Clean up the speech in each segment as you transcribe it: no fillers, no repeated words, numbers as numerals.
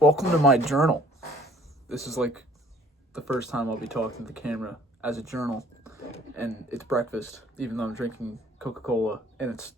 Welcome to my journal. This is like the first time I'll be talking to the camera as a journal, and it's breakfast, even though I'm drinking Coca-Cola, and it's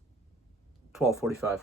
12:45.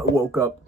I woke up.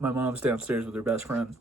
My mom's downstairs with her best friend,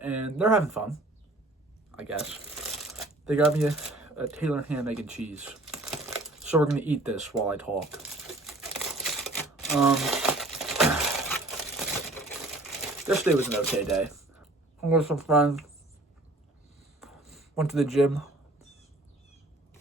and they're having fun, I guess. They got me a Taylor ham, egg, and cheese, so we're gonna eat this while I talk. Yesterday was an okay day. I with some friends. Went to the gym.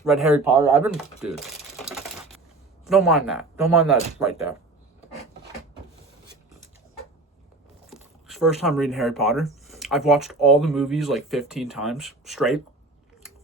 Read Harry Potter. Dude. Don't mind that. Don't mind that right there. It's first time reading Harry Potter. I've watched all the movies like 15 times straight.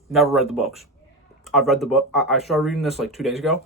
Never read the books. I've read the book. I started reading this like 2 days ago.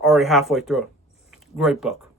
Already halfway through it. Great book.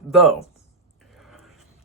Though,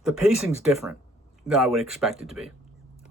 the pacing's different than I would expect it to be.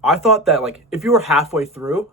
I thought that, like, if you were halfway through,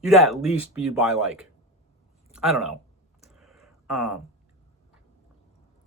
you'd at least be by, like, I don't know.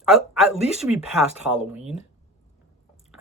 At least you'd be past Halloween.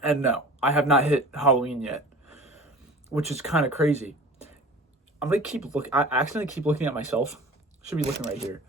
And no, I have not hit Halloween yet, which is kind of crazy. I'm going to keep looking. I accidentally keep looking at myself. Should be looking right here.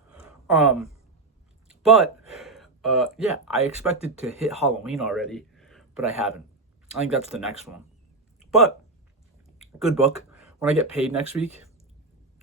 Yeah, I expected to hit Halloween already, but I haven't. I think that's the next one. But, good book. When I get paid next week,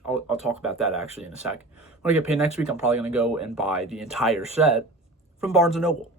I'll talk about that actually in a sec. When I get paid next week, I'm probably going to go and buy the entire set from Barnes & Noble.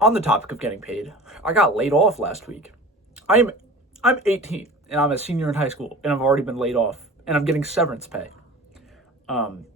On the topic of getting paid, I got laid off last week. I'm 18, and I'm a senior in high school, and I've already been laid off, and I'm getting severance pay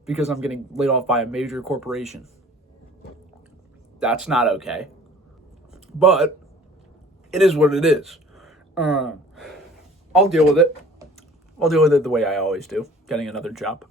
because I'm getting laid off by a major corporation. That's not okay. But it is what it is. I'll deal with it. I'll deal with it the way I always do, getting another job.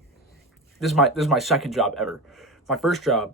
This is my second job ever. My first job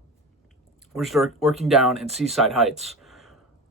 was working down in Seaside Heights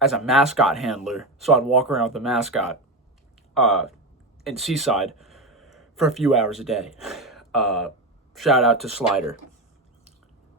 as a mascot handler. So I'd walk around with the mascot in Seaside for a few hours a day. Shout out to Slider,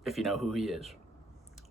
if you know who he is.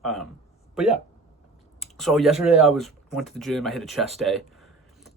But yeah. So yesterday I went to the gym. I hit a chest day.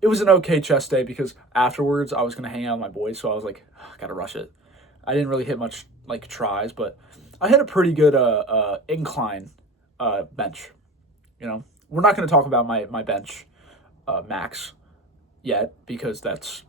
It was an okay chest day because afterwards I was going to hang out with my boys. So I was like, I got to rush it. I didn't really hit much like tries, but I hit a pretty good incline bench. You know, we're not going to talk about my bench max yet because that's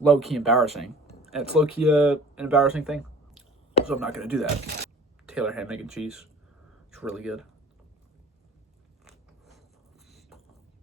low-key embarrassing. And it's low-key an embarrassing thing. So I'm not going to do that. Taylor ham, egg, and cheese. It's really good.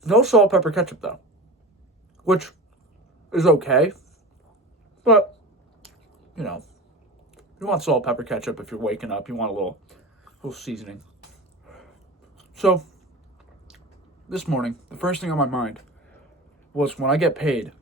No salt, pepper, ketchup, though. Which is okay. But, you know, you want salt, pepper, ketchup if you're waking up. You want a little seasoning. So, this morning, the first thing on my mind was when I get paid,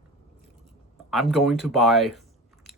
I'm going to buy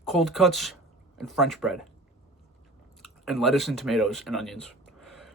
cold cuts and French bread and lettuce and tomatoes and onions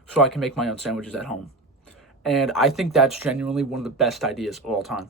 so I can make my own sandwiches at home. And I think that's genuinely one of the best ideas of all time.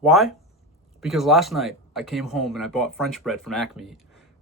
Why? Because last night I came home and I bought French bread from Acme.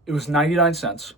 It was 99 cents.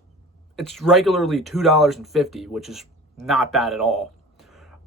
It's regularly $2.50, which is not bad at all.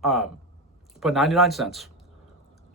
But 99 cents.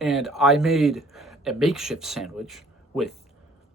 And I made a makeshift sandwich with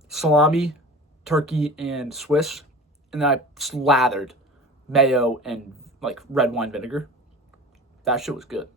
salami, turkey, and Swiss. And then I slathered mayo and like red wine vinegar. That shit was good.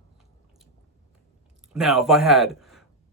Now, if I had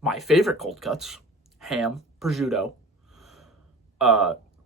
my favorite cold cuts, ham, prosciutto,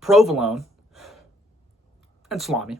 provolone, and salami,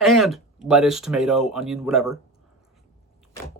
and lettuce, tomato, onion, whatever,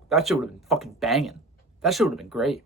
that shit would have been fucking banging. That shit would have been great.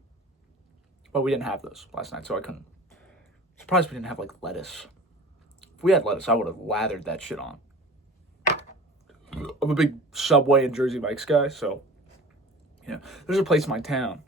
But we didn't have those last night, so I couldn't. Surprised we didn't have, like, lettuce. If we had lettuce, I would have lathered that shit on. I'm a big Subway and Jersey Mike's guy, so, you know, there's a place in my town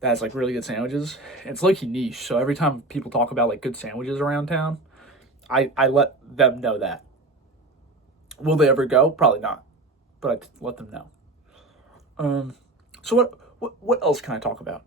that has, like, really good sandwiches. It's low-key niche, so every time people talk about, like, good sandwiches around town, I let them know that. Will they ever go? Probably not, but I let them know. So what else can I talk about?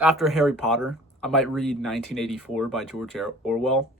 After Harry Potter, I might read 1984 by George Orwell.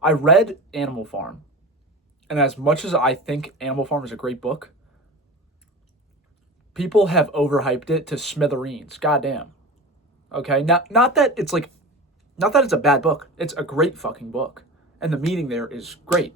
I read Animal Farm, and as much as I think Animal Farm is a great book, People have overhyped it to smithereens. Goddamn. Okay? Not that it's like, not that it's a bad book. It's a great fucking book. And the meaning there is great.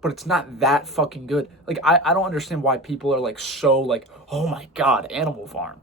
But it's not that fucking good. Like, I don't understand why people are like so like, oh my god, Animal Farm.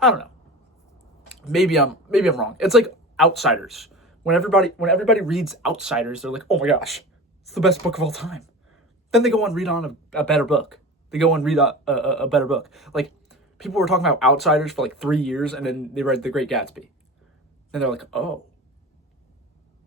I don't know. Maybe I'm wrong. It's like Outsiders. When everybody reads Outsiders, they're like, oh my gosh, it's the best book of all time. Then they go and read on a better book. They go and read a better book. Like, people were talking about Outsiders for like 3 years, and then they read The Great Gatsby. And they're like, oh.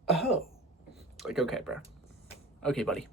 Like, okay, bro. Okay, buddy.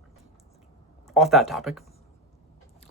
Off that topic,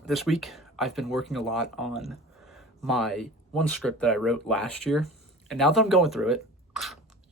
this week I've been working a lot on my one script that I wrote last year. And now that I'm going through it,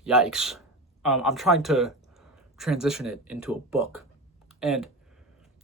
yikes, I'm trying to transition it into a book. And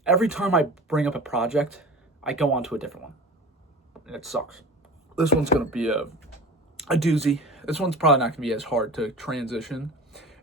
every time I bring up a project, I go on to a different one. And it sucks. This one's going to be a doozy. This one's probably not going to be as hard to transition.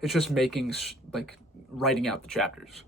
It's just writing out the chapters,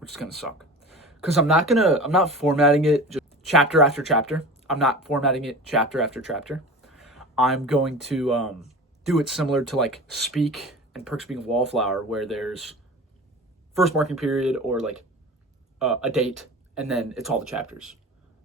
which is going to suck. Because I'm not formatting it just chapter after chapter. I'm not formatting it chapter after chapter. I'm going to do it similar to like Speak and Perks of Being a Wallflower, where there's first marking period or like a date, and then it's all the chapters.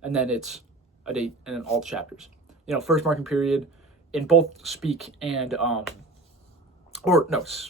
And then it's a date and then all the chapters. You know, first marking period in both Speak and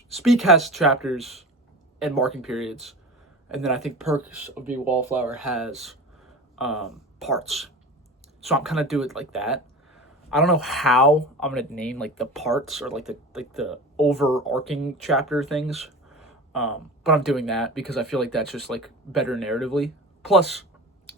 Speak has chapters and marking periods. And then I think Perks of Being a Wallflower has parts. So I'm kind of do it like that. I don't know how I'm gonna name like the parts or like the overarching chapter things, but I'm doing that because I feel like that's just like better narratively. Plus,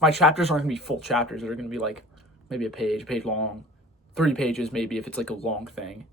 my chapters aren't gonna be full chapters. They're gonna be like maybe a page long, 3 pages maybe if it's like a long thing.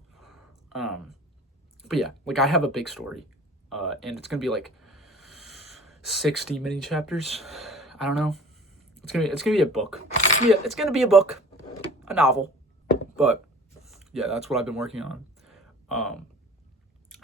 But yeah, like I have a big story, and it's gonna be like 60 mini chapters. I don't know. It's gonna be a book. Yeah, it's gonna be a book, a novel. But yeah, that's what I've been working on. I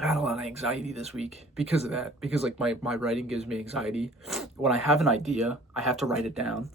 had a lot of anxiety this week because of that. Because like my writing gives me anxiety. When I have an idea, I have to write it down.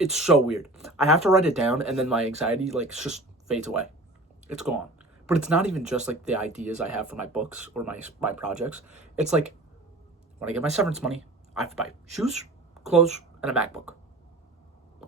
It's so weird. I have to write it down, and then my anxiety like just fades away. It's gone. But it's not even just like the ideas I have for my books or my projects. It's like when I get my severance money, I have to buy shoes, clothes, and a MacBook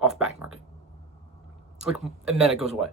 off back market. Like, and then it goes away.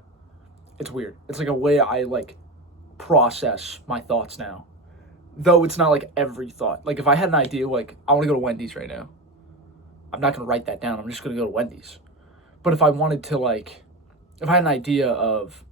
It's weird. It's like a way I like process my thoughts now. Though it's not like every thought. Like if I had an idea, like I want to go to Wendy's right now, I'm not going to write that down. I'm just going to go to Wendy's. But if I wanted to if I had an idea of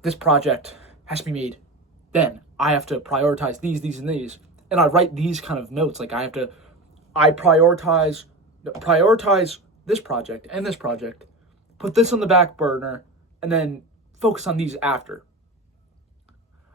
this project has to be made, then I have to prioritize these, and these. And I write these kind of notes. Like I prioritize this project and this project, put this on the back burner, and then focus on these after.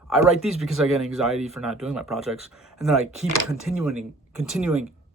I write these because I get anxiety for not doing my projects, and then I keep continuing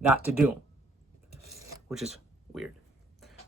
not to do them, which is weird.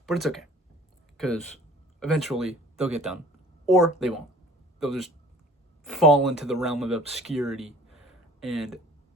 But it's okay, because eventually they'll get done, or they won't. They'll just fall into the realm of obscurity, and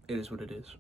it is what it is.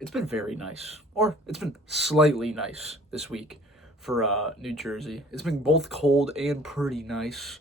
It's been very nice, or it's been slightly nice this week for New Jersey. It's been both cold and pretty nice.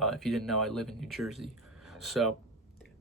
If you didn't know, I live in New Jersey. So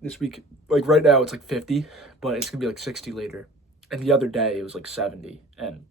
this week, like right now, it's like 50, but it's going to be like 60 later. And the other day, it was like 70, and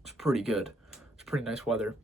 it's pretty good. It's pretty nice weather.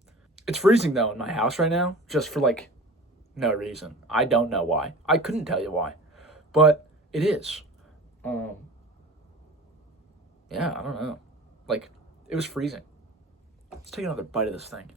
It's freezing, though, in my house right now, just for like no reason. I don't know why. I couldn't tell you why, but it is. Yeah, I don't know. Like, it was freezing. Let's take another bite of this thing.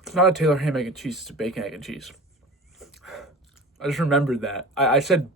It's not a Taylor ham, egg, and cheese. It's a bacon, egg, and cheese. I just remembered that. I said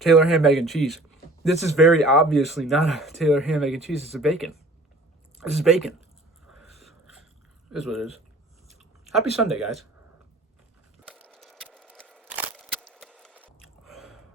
Taylor ham, egg, and cheese. This is very obviously not a Taylor ham, egg, and cheese. It's a bacon. This is bacon. It is what it is. Happy Sunday, guys.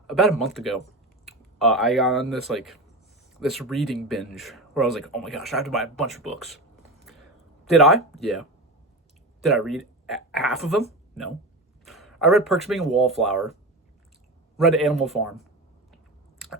About a month ago, I got on this reading binge where I was like, oh my gosh, I have to buy a bunch of books. Did I? Yeah. Did I read half of them? No. I read Perks of Being a Wallflower, read Animal Farm,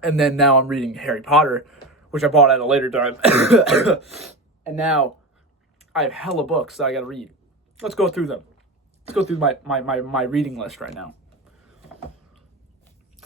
and then now I'm reading Harry Potter, which I bought at a later time. And now I have hella books that I gotta read. Let's go through them. Let's go through my reading list right now.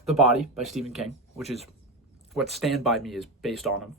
The Body by Stephen King, which is what Stand By Me is based on him.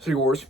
Secret Wars.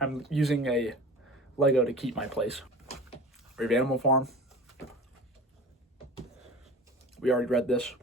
I'm using a Lego to keep my place. We have Animal Farm. We already read this.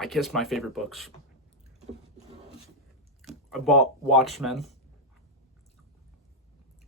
I Kissed, my favorite books. I bought Watchmen.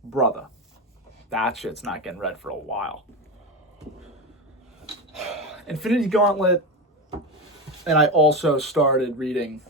Brother. That shit's not getting read for a while. Infinity Gauntlet. And I also started reading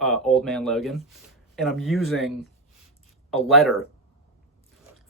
Old Man Logan. And I'm using a letter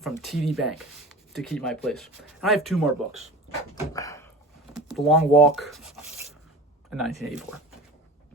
from TD Bank to keep my place. And I have 2 more books. The Long Walk and 1984.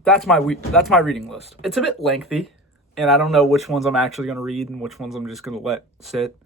That's my reading list. It's a bit lengthy, and I don't know which ones I'm actually going to read and which ones I'm just going to let sit.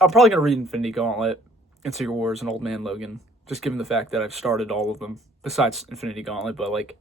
I'm probably going to read Infinity Gauntlet and Secret Wars and Old Man Logan, just given the fact that I've started all of them, besides Infinity Gauntlet, but, like,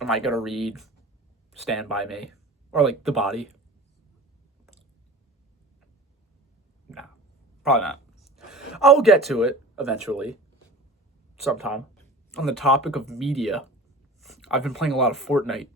am I going to read Stand By Me? Or, like, The Body? No, probably not. I'll get to it eventually, sometime. On the topic of media, I've been playing a lot of Fortnite,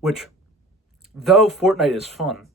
which, though Fortnite is fun,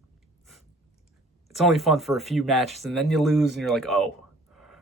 it's only fun for a few matches, and then you lose, and you're like, oh.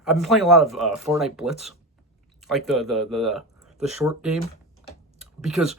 I've been playing a lot of Fortnite Blitz, like the short game, because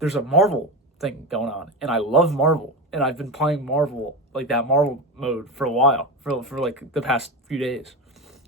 there's a Marvel thing going on, and I love Marvel, and I've been playing Marvel, like that Marvel mode for a while, for like the past few days.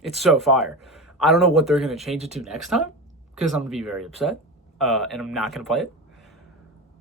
It's so fire. I don't know what they're going to change it to next time, because I'm going to be very upset, and I'm not going to play it.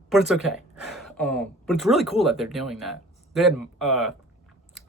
But it's okay. But it's really cool that they're doing that. They had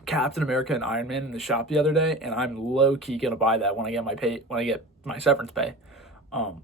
Captain America and Iron Man in the shop the other day, and I'm low-key going to buy that when I get my severance pay. But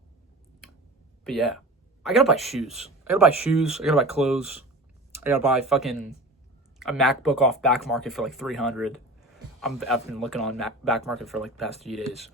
yeah, I got to buy shoes. I got to buy clothes. I got to buy fucking a MacBook off Back Market for like $300. I've been looking on Back Market for like the past few days.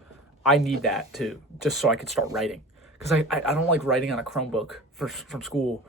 I need that too, just so I could start writing. Because I don't like writing on a Chromebook from school.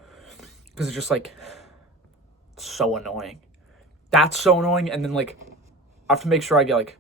Because it's just like so annoying. That's so annoying. And then like I have to make sure I get like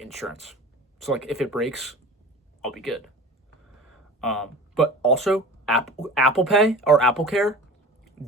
insurance. So like if it breaks, I'll be good. But also Apple Pay or Apple Care,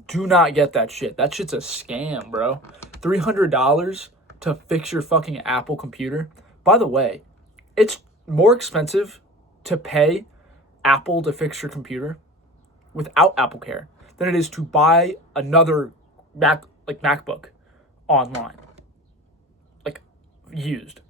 do not get that shit. That shit's a scam, bro. $300 to fix your fucking Apple computer. By the way, it's more expensive to pay Apple to fix your computer without Apple Care than it is to buy another MacBook online, like used.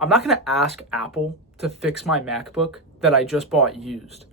I'm not gonna ask Apple to fix my MacBook that I just bought used.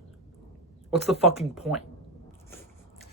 What's the fucking point?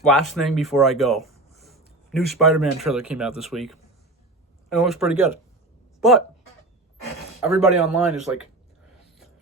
Last thing before I go. New Spider-Man trailer came out this week. And it looks pretty good. But everybody online is like,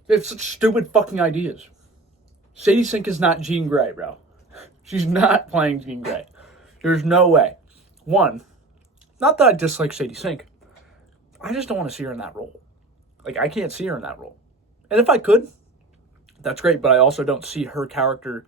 they have such stupid fucking ideas. Sadie Sink is not Jean Grey, bro. She's not playing Jean Grey. There's no way. One, not that I dislike Sadie Sink. I just don't want to see her in that role. Like, I can't see her in that role. And if I could, that's great. But I also don't see her character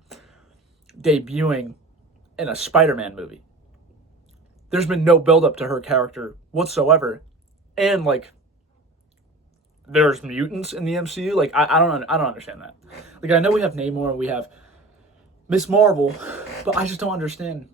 debuting in a Spider-Man movie. There's been no build-up to her character whatsoever. And, like, there's mutants in the MCU. Like, I don't understand that. Like, I know we have Namor and we have Miss Marvel, but I just don't understand,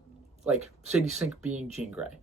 like, Sadie Sink being Jean Grey.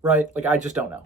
Right? Like, I just don't know.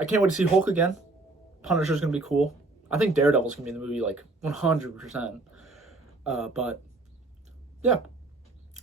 I can't wait to see Hulk again. Punisher's going to be cool. I think Daredevil's going to be in the movie, like, 100%. But, yeah.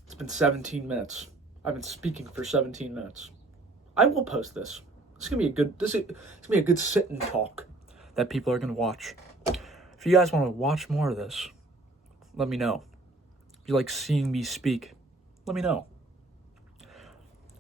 It's been 17 minutes. I've been speaking for 17 minutes. I will post this. It's gonna be a good sit and talk that people are gonna watch. If you guys want to watch more of this, let me know. If you like seeing me speak, let me know.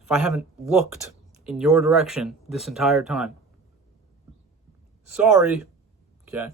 If I haven't looked in your direction this entire time, sorry. Okay.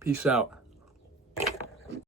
Peace out.